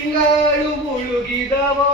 ತಿಂಗಳು ಮುಳುಗಿದವೋ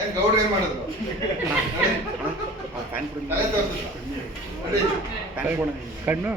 ಏನ್ ಗೌಡ್ರು ಏನ್ ಮಾಡಿದ್ರು ಕಣ್ಣು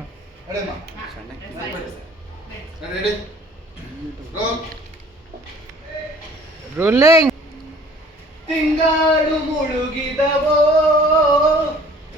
ರೋಲಿಂಗ್. ತಿಂಗಳು ಮುಳುಗಿದವೋ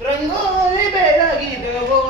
ರಂಗೋಲಿ ಬೆಳಗಿದವೋ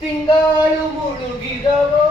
ತಿಂಗಳು ಮುಳುಗಿದವೋ.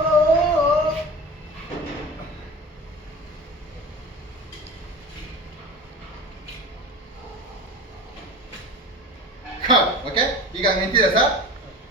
ಓಕೆ, ಈಗ ನಿಂತೀರಾ ಸರ್?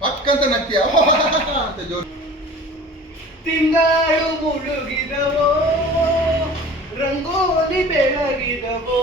ಪಕ್ಕಂತ ನಗ್ತೀಯ ಅಂತ ಜೋರು. ತಿಂಗಳು ಮುಳುಗಿದವೋ ರಂಗೋಲಿ ಬೆಳಗಿದವೋ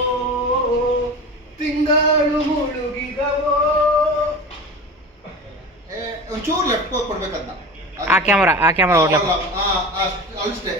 ತಿಂಗಳು ಮುಳುಗಿದವೋ. ಒಂಚೂರು ಲೆಫ್ಟ್ ಕೊಡ್ಬೇಕದ್ನ. ಆ ಕ್ಯಾಮ್ರಾ ಓಡ್ಲಪ್ಪ. ಅಷ್ಟೇ.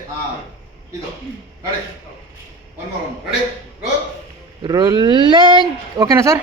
ಇದು ready. One more ready. Rolling. ಓಕೆನಾ ಸರ್?